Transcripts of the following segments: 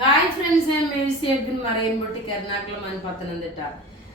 Hi friends, ഞാൻ Mercy Abdul marine boutique Ernakulam and Pathanamthitta.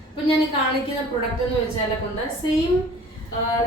അപ്പം ഞാൻ കാണിക്കുന്ന പ്രൊഡക്റ്റ് എന്ന് വെച്ചാൽ കൊണ്ട് സെയിം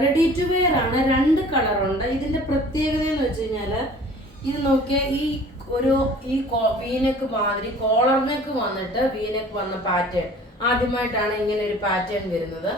റെഡി ടു വെയർ ആണ്. രണ്ട് കളറുണ്ട്. ഇതിന്റെ പ്രത്യേകത എന്ന് വെച്ച് കഴിഞ്ഞാൽ ഇത് നോക്കിയാൽ ഈ വീനെക്ക് മാതിരി കോളർ നെക്ക് വന്നിട്ട് വീനെക്ക് വന്ന പാറ്റേൺ ആദ്യമായിട്ടാണ് ഇങ്ങനെ ഒരു പാറ്റേൺ വരുന്നത്.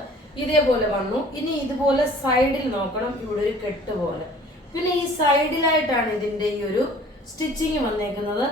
ഇതേപോലെ വന്നു. ഇനി ഇതുപോലെ സൈഡിൽ നോക്കണം, ഇവിടെ ഒരു കെട്ട് പോലെ. പിന്നെ ഈ സൈഡിലായിട്ടാണ് ഇതിന്റെ ഈ ഒരു സ്റ്റിച്ചിങ് വന്നേക്കുന്നത്.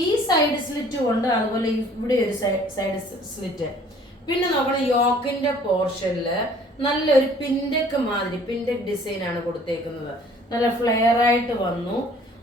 ഈ സൈഡ് സ്ലിറ്റ് കൊണ്ട്, അതുപോലെ ഇവിടെ ഒരു സൈഡ് സ്ലിറ്റ്. പിന്നെ നോക്കണം, യോക്കിന്റെ പോർഷനില് നല്ലൊരു പിൻഡെക്ക് മാതിരി പിൻഡെക്ക് ഡിസൈൻ ആണ് കൊടുത്തേക്കുന്നത്. നല്ല ഫ്ലെയർ ആയിട്ട് വന്നു,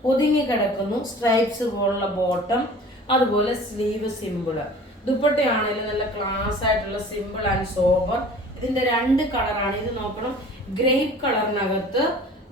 ഒതുങ്ങി കിടക്കുന്നു. സ്ട്രൈപ്സ് പോലുള്ള ബോട്ടം, അതുപോലെ സ്ലീവ് സിമ്പിള്. ദുപ്പട്ടയാണെങ്കിലും നല്ല ക്ലാസ് ആയിട്ടുള്ള സിമ്പിൾ ആൻഡ് സോബർ. ഇതിന്റെ രണ്ട് കളറാണ്. ഇത് നോക്കണം, ഗ്രേപ്പ് കളറിനകത്ത്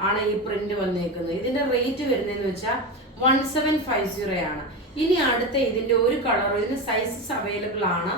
ആണ് ഈ പ്രിന്റ് വന്നേക്കുന്നത്. ഇതിന്റെ റേറ്റ് വരുന്നതെന്ന് വെച്ചാൽ 1750 ആണ്. ഇനി അടുത്ത ഇതിന്റെ ഒരു കളർ, ഇതിന് സൈസസ് അവൈലബിൾ ആണ്,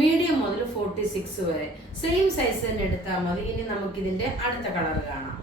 മീഡിയം മുതൽ 46 വരെ. സെയിം സൈസ് തന്നെ എടുത്താൽ മതി. ഇനി നമുക്ക് ഇതിന്റെ അടുത്ത കളർ കാണാം.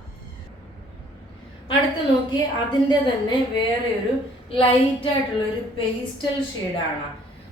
അടുത്ത് നോക്കി, അതിന്റെ തന്നെ വേറെ ഒരു ലൈറ്റ് ആയിട്ടുള്ള ഒരു പേസ്റ്റൽ ഷെയ്ഡാണ്.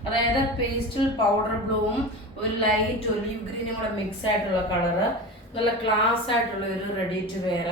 അതായത് പേസ്റ്റൽ പൗഡർ ബ്ലൂവും ഒരു ലൈറ്റ് ഒലിവ് ഗ്രീനും കൂടെ മിക്സ് ആയിട്ടുള്ള കളറ്. നല്ല ക്ലാസ് ആയിട്ടുള്ള ഒരു റെഡി ടു വെയർ.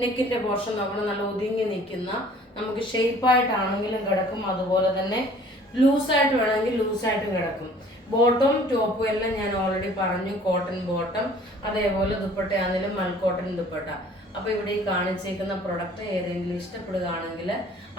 നെക്കിന്റെ പോർഷൻ നോക്കണം, നല്ല ഒതുങ്ങി നിൽക്കുന്ന, നമുക്ക് ഷേപ്പായിട്ടാണെങ്കിലും കിടക്കും, അതുപോലെ തന്നെ ലൂസായിട്ട് വേണമെങ്കിൽ ലൂസായിട്ടും കിടക്കും. ബോട്ടം ടോപ്പും എല്ലാം ഞാൻ ഓൾറെഡി പറഞ്ഞു, കോട്ടൺ ബോട്ടം. അതേപോലെ ദുപ്പട്ടയാണെങ്കിലും മൽക്കോട്ടൺ ദുപ്പട്ട. അപ്പൊ ഇവിടെ ഈ കാണിച്ചേക്കുന്ന പ്രൊഡക്റ്റ് ഏതെങ്കിലും ഇഷ്ടപ്പെടുകയാണെങ്കിൽ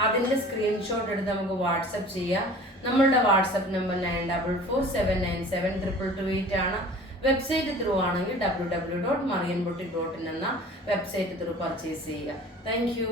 അതിന്റെ സ്ക്രീൻഷോട്ട് എടുത്ത് നമുക്ക് വാട്സപ്പ് ചെയ്യാം. നമ്മളുടെ വാട്സപ്പ് നമ്പർ 9447972228 ആണ്. വെബ്സൈറ്റ് ത്രൂ ആണെങ്കിൽ www.marianboutique.in എന്ന വെബ്സൈറ്റ് ത്രൂ പർച്ചേസ് ചെയ്യുക. Thank you.